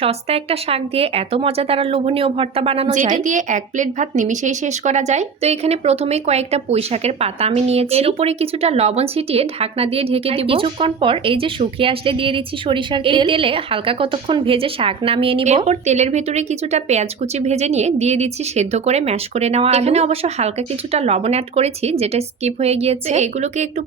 সস্তা একটা শাক দিয়ে এত মজাদার আর লোভনীয় ভর্তা বানানো যায়, যেটা দিয়ে এক প্লেট ভাত নিমিশেই শেষ করা যায়। তো এখানে প্রথমেই কয়েকটা পুঁই শাকের পাতা আমি নিয়েছি, এর উপরে কিছুটা লবণ ছিটিয়ে ঢাকনা দিয়ে ঢেকে দিব। কিছুক্ষণ পর এই যে শুকিয়ে আসলে দিয়ে দিচ্ছি সরিষার তেল। তেলে হালকা কতক্ষণ ভেজে শাক নামিয়ে নিব। এরপর তেলের ভেতরে কিছুটা পেঁয়াজ কুচি ভেজে নিয়ে দিয়ে দিচ্ছি সেদ্ধ করে ম্যাশ করে নেওয়া আলু। এখানে অবশ্য হালকা কিছুটা লবণ অ্যাড করেছি, যেটা স্কিপ হয়ে গিয়েছে। এগুলোকে একটু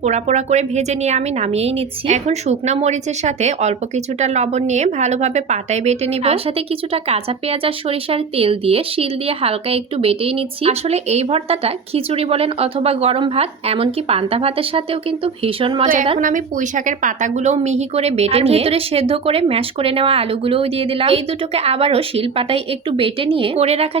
পোড়া পোড়া করে ভেজে নিয়ে আমি নামিয়েই নিচ্ছি। এখন শুকনা মরিচের সাথে অল্প কিছুটা লবণ নিয়ে ভালোভাবে পাটায় বেটে নিব। তার সাথে কিছুটা কাঁচা পেঁয়াজ আর সরিষার তেল দিয়ে শিল দিয়ে হালকা একটু বেটেই নিচ্ছি। আসলে এই ভর্তাটা খিচুড়ি বলেন অথবা গরম ভাত, এমনকি পান্তা ভাতের সাথেও কিন্তু ভীষণ মজাদার। এখন আমি পুঁই শাকের পাতাগুলোও মিহি করে বেটে নিয়ে ভেতরে সেদ্ধ করে ম্যাশ করে নেওয়া আলুগুলোও দিয়ে দিলাম। এই দুটোকে আবারও শিল পাটায় একটু বেটে নিয়ে করে রাখা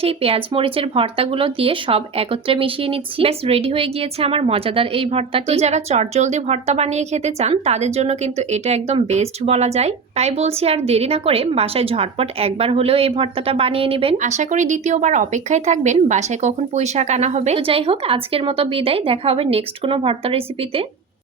সেই পেঁয়াজ মরিচের ভর্তাগুলো দিয়ে সব একত্রে মিশিয়ে নিচ্ছি। বেশ রেডি হয়ে গিয়েছে আমার মজাদার এই ভর্তাটি। যারা চটজলদি ভর্তা বানিয়ে খেতে চান তাদের জন্য কিন্তু এটা একদম বেস্ট বলা যায়। তাই বলছি আর দেরি না করে বাসায় ঝটপট একবার হলেও এই ভর্তাটা বানিয়ে নেবেন। আশা করি দ্বিতীয়বার অপেক্ষায় থাকবেন বাসায় কখন পুঁই শাক আনা হবে। তো যাই হোক, আজকের মতো বিদায়, দেখা হবে নেক্সট কোনো ভর্তা রেসিপিতে।